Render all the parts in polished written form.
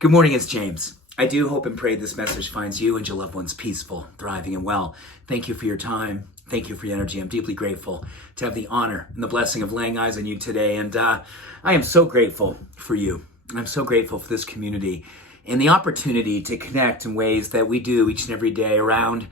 Good morning, it's James. I do hope and pray this message finds you and your loved ones peaceful, thriving, and well. Thank you for your time. Thank you for your energy. I'm deeply grateful to have the honor and the blessing of laying eyes on you today. And I am so grateful for you. I'm so grateful for this community and the opportunity to connect in ways that we do each and every day around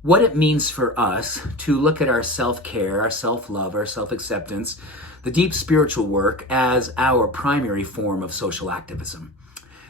what it means for us to look at our self-care, our self-love, our self-acceptance, the deep spiritual work as our primary form of social activism.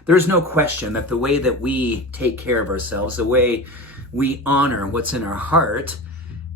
There's no question that the way that we take care of ourselves, the way we honor what's in our heart,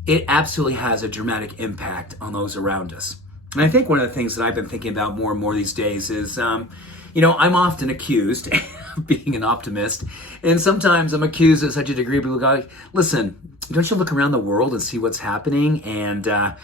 it absolutely has a dramatic impact on those around us. And I think one of the things that I've been thinking about more and more these days is, I'm often accused of being an optimist. And sometimes I'm accused to such a degree, people go, listen, don't you look around the world and see what's happening? And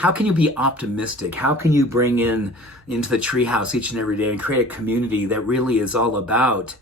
how can you be optimistic? How can you bring into the treehouse each and every day and create a community that really is all about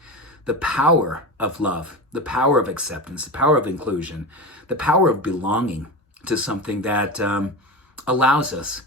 the power of love, the power of acceptance, the power of inclusion, the power of belonging to something that allows us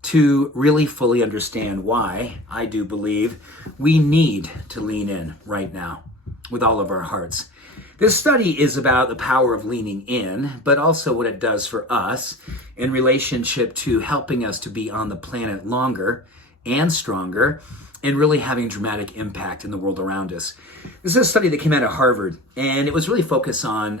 to really fully understand why I do believe we need to lean in right now with all of our hearts. This study is about the power of leaning in, but also what it does for us in relationship to helping us to be on the planet longer and stronger and really having dramatic impact in the world around us. This is a study that came out of Harvard, and it was really focused on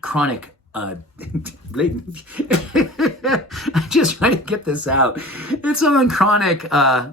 chronic I'm just trying to get this out. It's on chronic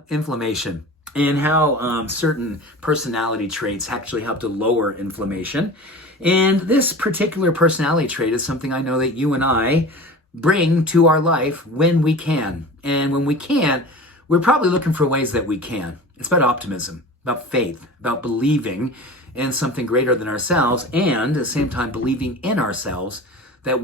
inflammation and how certain personality traits actually help to lower inflammation. And this particular personality trait is something I know that you and I bring to our life when we can. And when we can't, we're probably looking for ways that we can. It's about optimism, about faith, about believing in something greater than ourselves, and at the same time believing in ourselves that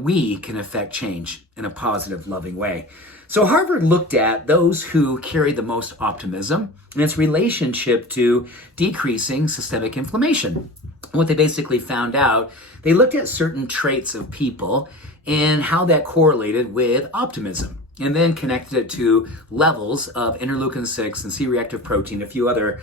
we can affect change in a positive, loving way. So Harvard looked at those who carry the most optimism and its relationship to decreasing systemic inflammation. What they basically found out, they looked at certain traits of people and how that correlated with optimism, and then connected it to levels of interleukin-6 and C-reactive protein, a few other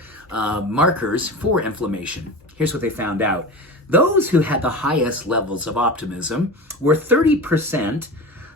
markers for inflammation. Here's what they found out. Those who had the highest levels of optimism were 30%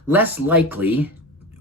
less likely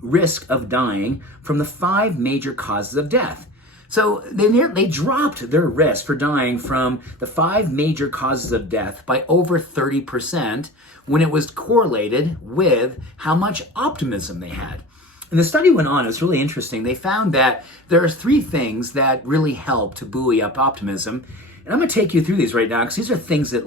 risk of dying from the 5 major causes of death. So they dropped their risk for dying from the 5 major causes of death by over 30% when it was correlated with how much optimism they had. And the study went on, it was really interesting. They found that there are 3 things that really help to buoy up optimism. And I'm going to take you through these right now because these are things that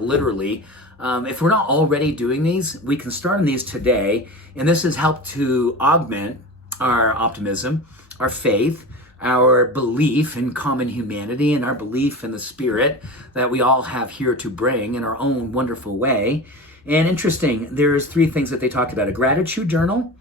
literally, if we're not already doing these, we can start on these today. And this has helped to augment our optimism, our faith, our belief in common humanity, and our belief in the spirit that we all have here to bring in our own wonderful way. And interesting, there's 3 things that they talked about: a gratitude journal,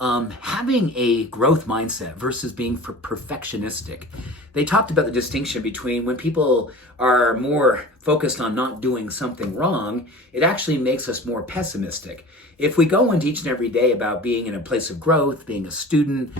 having a growth mindset versus being perfectionistic. They talked about the distinction between when people are more focused on not doing something wrong, it actually makes us more pessimistic. If we go into each and every day about being in a place of growth, being a student,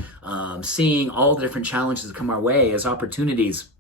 seeing all the different challenges that come our way as opportunities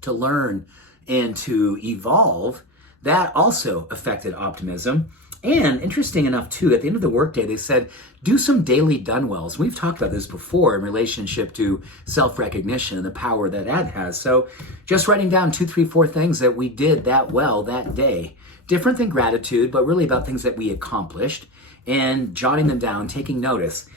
to learn and to evolve, that also affected optimism. And interesting enough, too, at the end of the workday, they said, do some daily done wells. We've talked about this before in relationship to self-recognition and the power that that has. So just writing down 2, 3, 4 things that we did that well that day, different than gratitude, but really about things that we accomplished, and jotting them down, taking notice.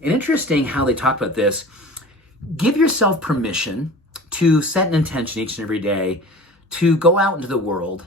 And interesting how they talk about this. Give yourself permission to set an intention each and every day to go out into the world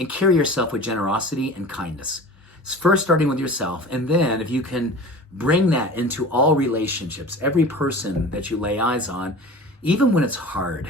and carry yourself with generosity and kindness. First starting with yourself, and then if you can bring that into all relationships, every person that you lay eyes on, even when it's hard,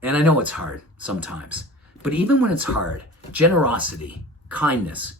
and I know it's hard sometimes, but even when it's hard, generosity, kindness,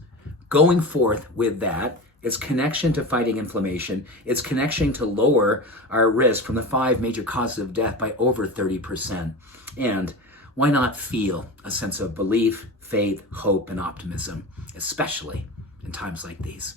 going forth with that, its connection to fighting inflammation, its connection to lower our risk from the 5 major causes of death by over 30%. And why not feel a sense of belief, faith, hope, and optimism, especially in times like these?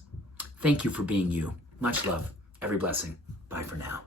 Thank you for being you. Much love. Every blessing. Bye for now.